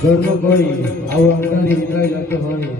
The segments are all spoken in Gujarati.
ઘરનો કોઈ આવો અંધારી વિતરાઈ જતો હોય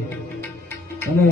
અને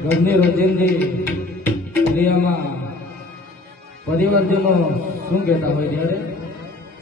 ઘરની રોજિંદી ક્રિયામાં પરિવારજનો શું કહેતા હોય ત્યારે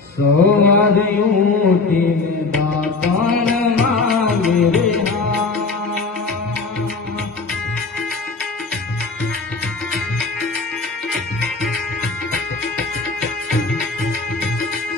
સવારે ઉઠીને દાતાણ માંગે રે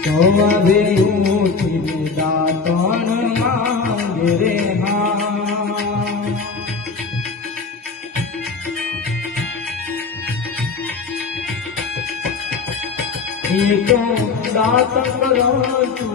સવારે ઉઠીને દાતાણ માંગે રે तो दातन करो तू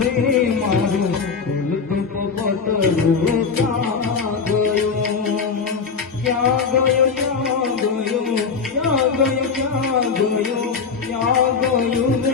रे मारू फूल को पटरू